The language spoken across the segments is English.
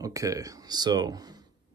Okay, so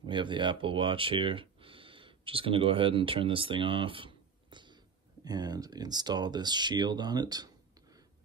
we have the Apple Watch here. Just gonna go ahead and turn this thing off and install this shield on it.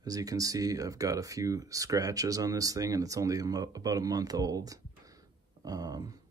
As you can see, I've got a few scratches on this thing and it's only about a month old.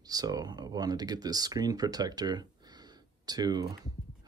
So I wanted to get this screen protector to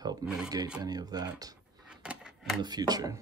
help mitigate any of that in the future.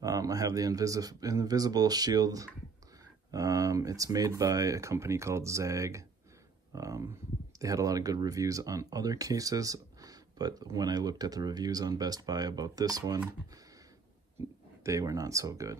I have the invisible shield. It's made by a company called Zagg. They had a lot of good reviews on other cases, but when I looked at the reviews on Best Buy about this one, they were not so good.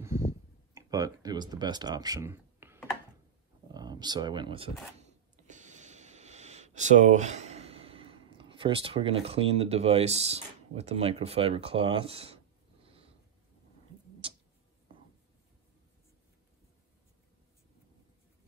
But it was the best option, so I went with it. So first we're going to clean the device with the microfiber cloth.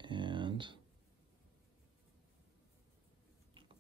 And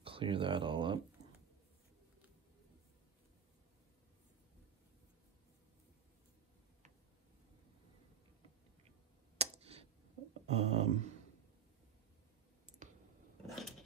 clear that all up.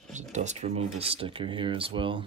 There's a dust removal sticker here as well.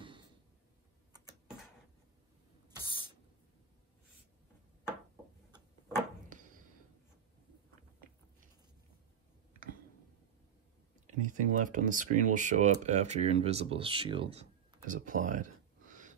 Anything left on the screen will show up after your invisible shield is applied.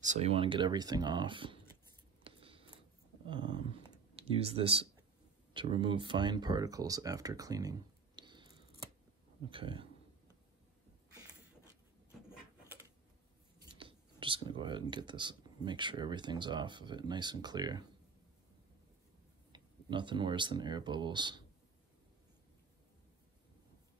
So you want to get everything off. Use this to remove fine particles after cleaning. Okay. I'm just going to go ahead and get this, make sure everything's off of it nice and clear. Nothing worse than air bubbles.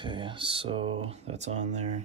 Okay, so that's on there.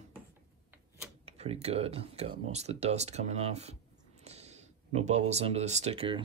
Pretty good. Got most of the dust coming off. No bubbles under the sticker.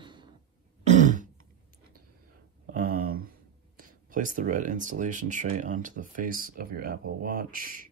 Place the red installation tray onto the face of your Apple Watch.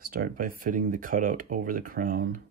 Start by fitting the cutout over the crown.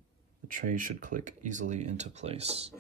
The tray should click easily into place.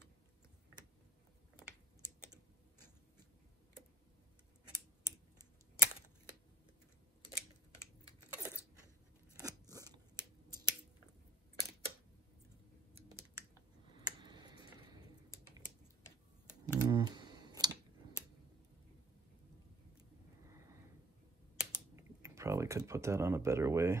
Probably could put that on a better way.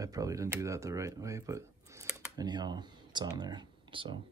I probably didn't do that the right way, but anyhow, it's on there. So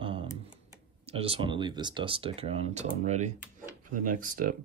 I just want to leave this dust sticker on until I'm ready for the next step.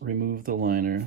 Remove the liner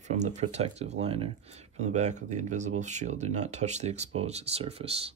from the protective liner from the back of the invisible shield. Do not touch the exposed surface.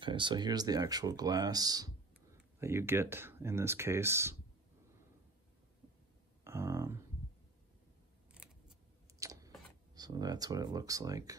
Okay, so here's the actual glass that you get in this case. So that's what it looks like.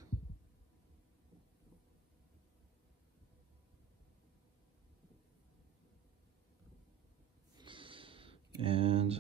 And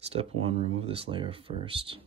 step one, remove this layer first.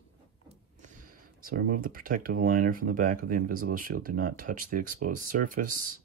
So remove the protective liner from the back of the invisible shield. Do not touch the exposed surface.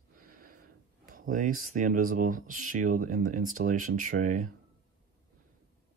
Place the invisible shield in the installation tray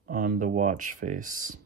on the watch face.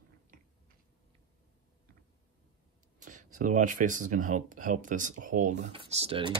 So the watch face is going to help this hold steady.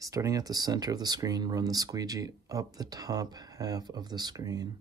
Starting at the center of the screen, run the squeegee up the top half of the screen.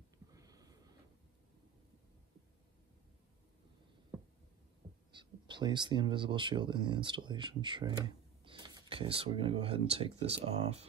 Place the invisible shield in the installation tray. Okay, so we're going to go ahead and take this off.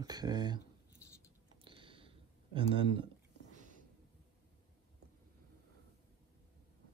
Okay, and then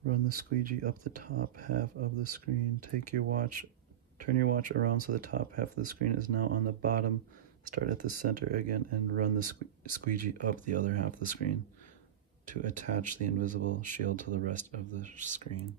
run the squeegee up the top half of the screen. Turn your watch around so the top half of the screen is now on the bottom. Start at the center again and run the squeegee up the other half of the screen to attach the invisible shield to the rest of the screen.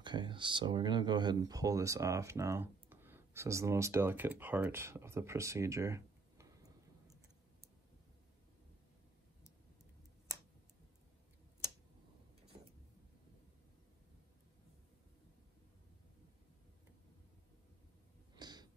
Okay, so we're going to go ahead and pull this off now. This is the most delicate part of the procedure.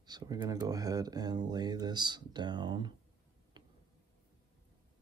So we're going to go ahead and lay this down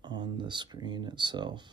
on the screen itself.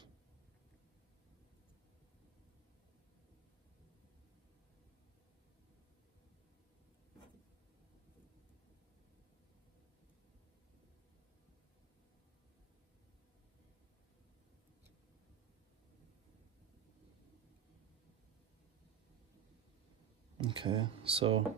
Okay, so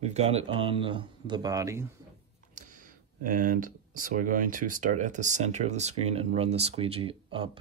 we've got it on the body, and so we're going to start at the center of the screen and run the squeegee up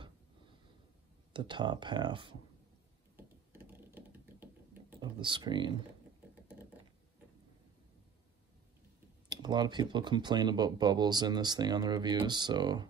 the top half of the screen. A lot of people complain about bubbles in this thing on the reviews, so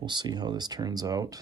we'll see how this turns out.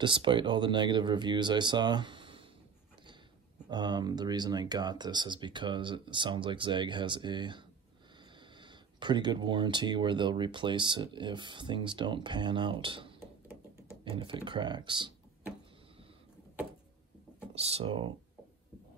Despite all the negative reviews I saw, the reason I got this is because it sounds like Zagg has a pretty good warranty where they'll replace it if things don't pan out and if it cracks. So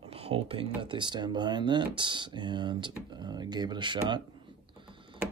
I'm hoping that they stand behind that, and I gave it a shot.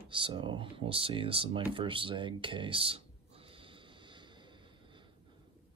So we'll see. This is my first Zagg case.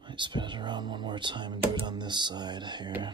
Might spin it around one more time and do it on this side here.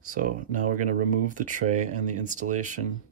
So now we're going to remove the tray and the installation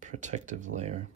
protective layer.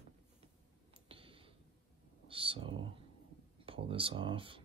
So pull this off.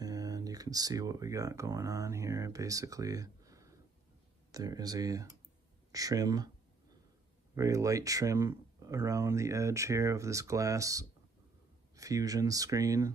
And you can see what we got going on here. Basically, there is a trim, very light trim around the edge here of this glass fusion screen.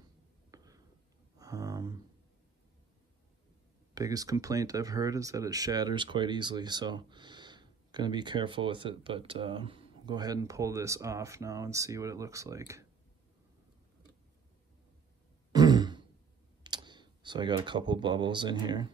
Biggest complaint I've heard is that it shatters quite easily, so I'm gonna be careful with it, but go ahead and pull this off now and see what it looks like. So I got a couple bubbles in here.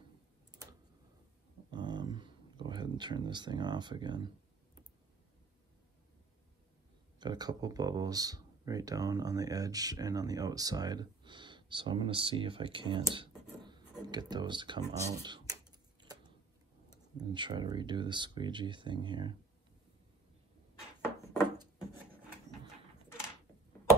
Go ahead and turn this thing off again. Got a couple bubbles right down on the edge and on the outside. So I'm gonna see if I can't get those to come out and try to redo the squeegee thing here.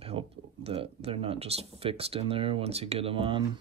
I hope that they're not just fixed in there once you get them on.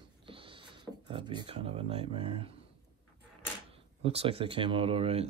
That'd be kind of a nightmare. Looks like they came out all right.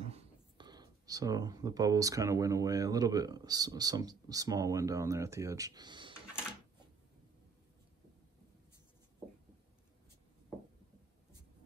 So the bubbles kind of went away a little bit, some small one down there at the edge.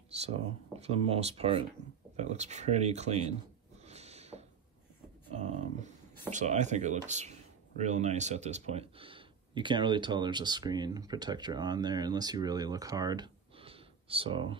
So for the most part, that looks pretty clean. So I think it looks real nice at this point. You can't really tell there's a screen protector on there unless you really look hard. So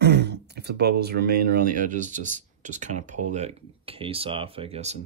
if the bubbles remain around the edges, just kind of pull that case off, I guess,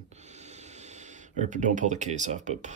or don't pull the case off, but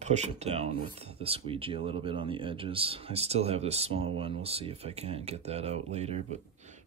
push it down with the squeegee a little bit on the edges. I still have this small one. We'll see if I can't get that out later, but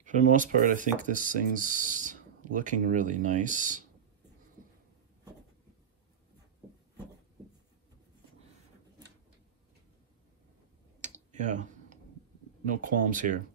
for the most part, I think this thing's looking really nice. yeah, no qualms here.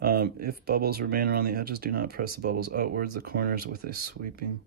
If bubbles remain around the edges, do not press the bubbles outwards, the corners with a sweeping.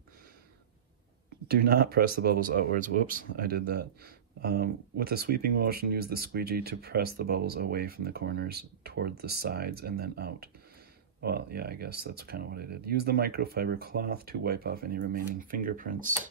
Do not press the bubbles outwards. Whoops, I did that. With a sweeping motion, use the squeegee to press the bubbles away from the corners toward the sides and then out. Well, yeah, I guess that's kind of what I did. Use the microfiber cloth to wipe off any remaining fingerprints.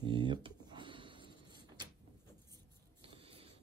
Yep.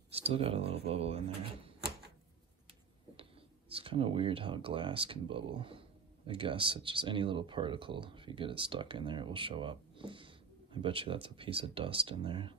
Still got a little bubble in there. It's kind of weird how glass can bubble. I guess it's just any little particle. If you get it stuck in there, it will show up. I bet you that's a piece of dust in there.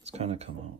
It's kind of come out.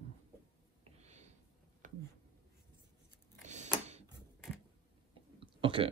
Okay.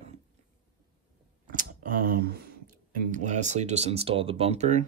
And lastly, just install the bumper.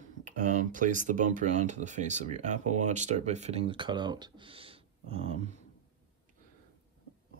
Place the bumper onto the face of your Apple Watch. Start by fitting the cutout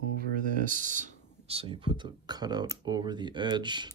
over this. So you put the cutout over the edge,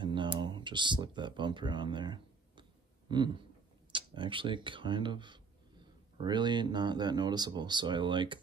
and now just slip that bumper on there. Actually kind of really not that noticeable. So I like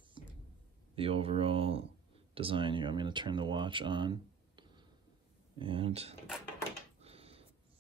the overall design here. I'm going to turn the watch on and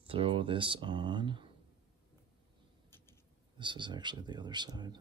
throw this on. This is actually the other side.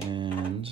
And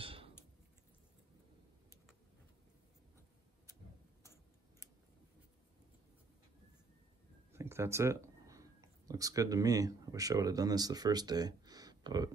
I think that's it. Looks good to me. I wish I would have done this the first day, but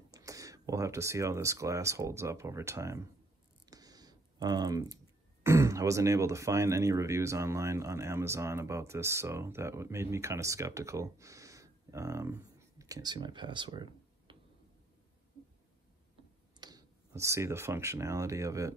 we'll have to see how this glass holds up over time. I wasn't able to find any reviews online on Amazon about this, so that made me kind of skeptical. Can't see my password. Let's see the functionality of it.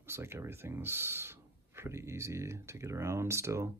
Looks like everything's pretty easy to get around still.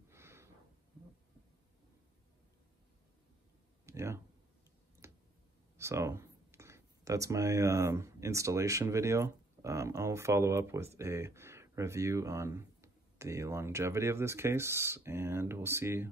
Yeah. So that's my installation video. I'll follow up with a review on the longevity of this case, and we'll see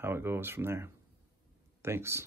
how it goes from there. Thanks.